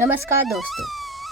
नमस्कार दोस्तों,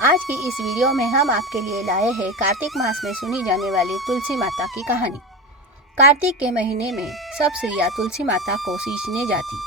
आज की इस वीडियो में हम आपके लिए लाए हैं कार्तिक मास में सुनी जाने वाली तुलसी माता की कहानी। कार्तिक के महीने में सब स्त्रियां तुलसी माता को सींचने जाती।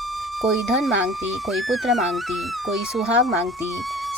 कोई धन मांगती, कोई पुत्र मांगती, कोई सुहाग मांगती,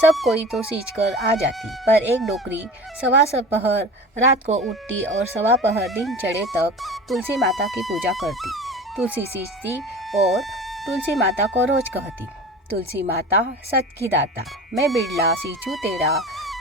सब कोई तो सींच कर आ जाती। पर एक डोकरी सवा पहर रात को उठती और सवा पहर दिन चढ़े तक तुलसी माता की पूजा करती। तुलसी सींचती और तुलसी माता को रोज कहती, तुलसी माता सत की दाता, मैं बिड़ला सींचू तेरा,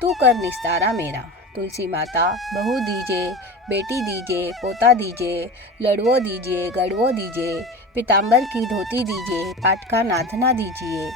तू कर निस्तारा मेरा। तुलसी माता बहू दीजे, बेटी दीजे, पोता दीजे, लड़वो दीजिए, गड़वो दीजिए, पीताम्बर की धोती दीजिए, पाट का नाथना दीजिए,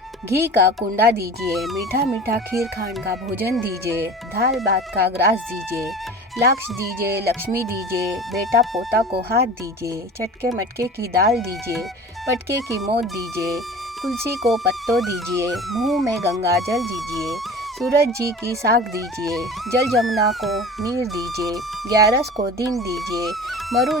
घी का कुंडा दीजिए, मीठा मीठा खीर खांड का भोजन दीजिए, दाल भात का ग्रास दीजिए, लाक्ष दीजिए, लक्ष्मी दीजिए, बेटा पोता को हाथ दीजिए, चटके मटके की दाल दीजिए, पटके की मौत दीजिए, तुलसी को पत्तों दीजिए, मुंह में गंगा जल दीजिए, सूरज जी की साख दीजिए, जल जमुना को नीर दीजिए, 11 को दिन दीजिए, मरु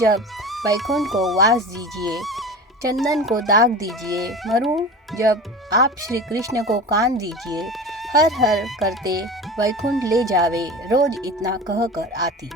जब वैकुंठ को वास दीजिए, चंदन को दाग दीजिए, मरु जब आप श्री कृष्ण को कान दीजिए, हर हर करते वैकुंठ ले जावे, रोज इतना कह कर आती।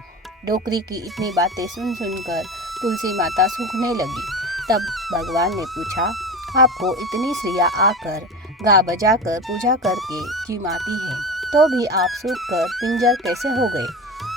डोकरी की इतनी बातें सुन सुनकर तुलसी माता सूखने लगी। तब भगवान ने पूछा, आपको इतनी स्त्रियाँ आकर गा बजा कर पूजा करके जिमाती है, तो भी आप सूख कर पिंजर कैसे हो गए?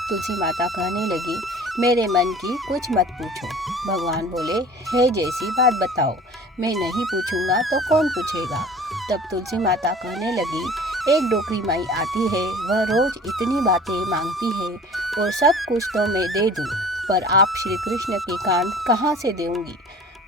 तुलसी माता कहने लगी, मेरे मन की कुछ मत पूछो। भगवान बोले, है जैसी बात बताओ, मैं नहीं पूछूंगा तो कौन पूछेगा? तब तुलसी माता कहने लगी, एक डोकरी माई आती है, वह रोज इतनी बातें मांगती है और सब कुछ तो मैं दे दूं, पर आप श्री कृष्ण के कान कहाँ से दूंगी?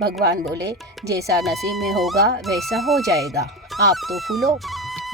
भगवान बोले, जैसा नसीब में होगा वैसा हो जाएगा, आप तो फूलो।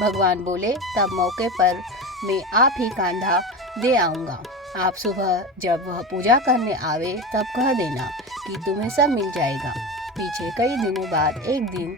भगवान बोले, तब मौके पर मैं आप ही कांधा दे आऊँगा। आप सुबह जब वह पूजा करने आवे तब कह देना कि तुम्हें सब मिल जाएगा। पीछे कई दिनों बाद एक दिन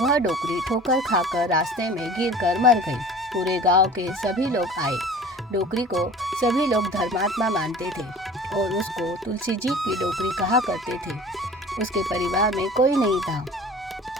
वह डोकरी ठोकर खाकर रास्ते में गिरकर मर गई। पूरे गांव के सभी लोग आए। डोकरी को सभी लोग धर्मात्मा मानते थे और उसको तुलसी जी की डोकरी कहा करते थे। उसके परिवार में कोई नहीं था।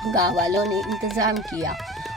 गांव वालों ने इंतजाम किया,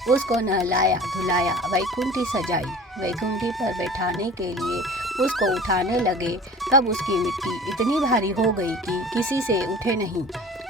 उसको नहलाया धुलाया, वैकुंठी सजाई। वैकुंठी पर बैठाने के लिए उसको उठाने लगे, तब उसकी मिट्टी इतनी भारी हो गई कि किसी से उठे नहीं।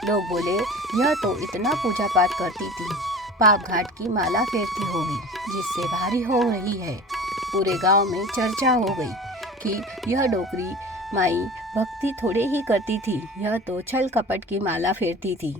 लोग बोले, यह तो इतना पूजा पाठ करती थी, पाप घाट की माला फेरती होगी, जिससे भारी हो रही है। पूरे गांव में चर्चा हो गई कि यह डोकरी माई भक्ति थोड़े ही करती थी, यह तो छल कपट की माला फेरती थी।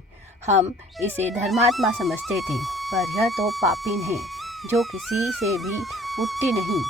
हम इसे धर्मात्मा समझते थे, पर यह तो पापिन है, जो किसी से भी उठती नहीं।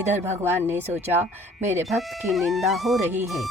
इधर भगवान ने सोचा, मेरे भक्त की निंदा हो रही है।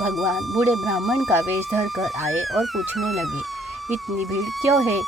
भगवान बूढ़े ब्राह्मण का वेश धर कर आए और पूछने लगे, इतनी भीड़ क्यों है?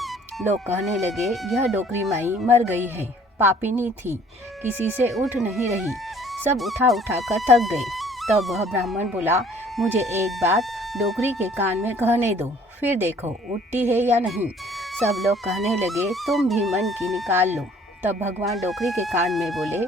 लोग कहने लगे, यह डोकरी माई मर गई है, पापिनी थी, किसी से उठ नहीं रही, सब उठा उठा कर थक गए। तब वह ब्राह्मण बोला, मुझे एक बात डोकरी के कान में कहने दो, फिर देखो उठती है या नहीं। सब लोग कहने लगे, तुम भी मन की निकाल लो। तब भगवान डोकरी के कान में बोले,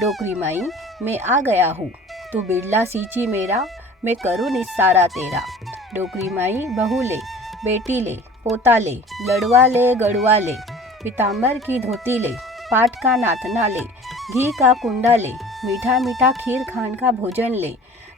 डोकरी माई, मैं आ गया हूँ, तू बिड़ला सींची मेरा, मैं करूँ निस्तारा तेरा। डोकरी माई बहू ले, बेटी ले, पोता ले, लड़वा ले, गड़वा ले, पीताम्बर की धोती ले, पाट का नाथना ले, घी का कुंडा ले, मीठा मीठा खीर खांड का भोजन ले,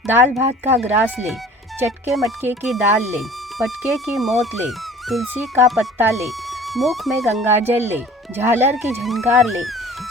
दाल भात का ग्रास ले, चटके मटके की दाल ले, पटके की मौत ले, तुलसी का पत्ता ले, मुख में गंगा जल ले, झालर की झनकार ले,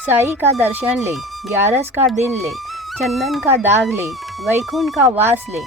साई का दर्शन ले, 11 का दिन ले, चंदन का दाग ले, वैकुंठ का वास ले,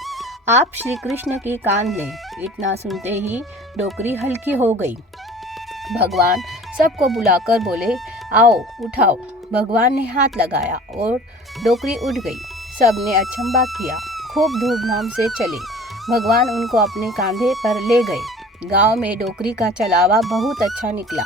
आप श्री कृष्ण की कान ले। इतना सुनते ही डोकरी हल्की हो गई। भगवान सबको बुलाकर बोले, आओ उठाओ। भगवान ने हाथ लगाया और डोकरी उठ गई। सब ने अचंभा किया, खूब धूमधाम से चले। भगवान उनको अपने कांधे पर ले गए। गांव में डोकरी का चलावा बहुत अच्छा निकला,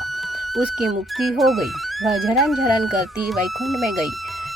उसकी मुक्ति हो गई। वह झरन झरन करती वैकुंठ में गई।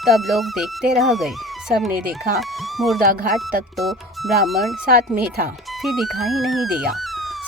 तब लोग देखते रह गए। सब ने देखा, मुर्दा घाट तक तो ब्राह्मण साथ में था, फिर दिखाई नहीं दिया।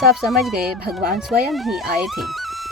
सब समझ गए भगवान स्वयं ही आए थे।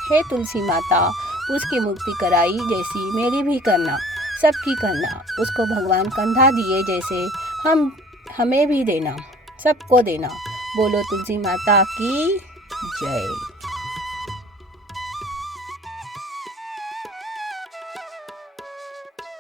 हे तुलसी माता, उसकी मुक्ति कराई जैसी मेरी भी करना, सबकी करना। उसको भगवान कंधा दिए जैसे हमें भी देना, सबको देना। बोलो तुलसी माता की जय।